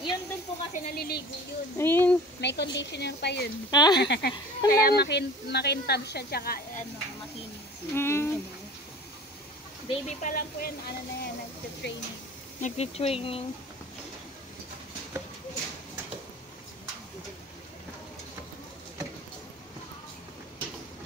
Yun dun po kasi naliligo yun. Ayun. May conditioner pa yun. Ah. Kaya makintab siya tsaka makinis. Baby pa lang po yan, ano na yan, nag-training. Nag-training.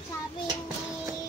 Sabi ni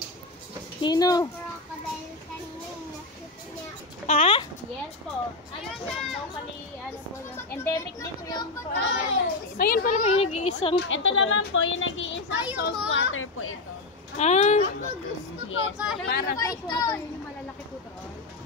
Nino. crocodile kanina, nakit niya. Ah? Yes po. Ano po yan, locally, ano po yun. Endemic din po yung crocodile natin. Ayun pala may nag-iisang. Ito naman po, yung nag-iisang salt water po ito. Ah. Gusto ko Yes, kahit parang python.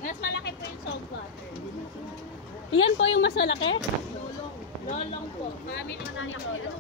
mas malaki po yung salt water. Yan po yung mas malaki? Lolong po. Family po ni Lolo.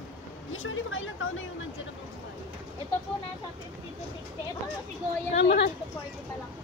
Usually, mga ilang taon na yung nandyan ang pagkain. Ito po nasa 50 to 60. Ito po si Goya, Tama. 30 to 40 pa lang po.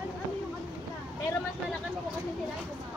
Ano yung ano nila? Pero mas malakas po kasi sila kumain.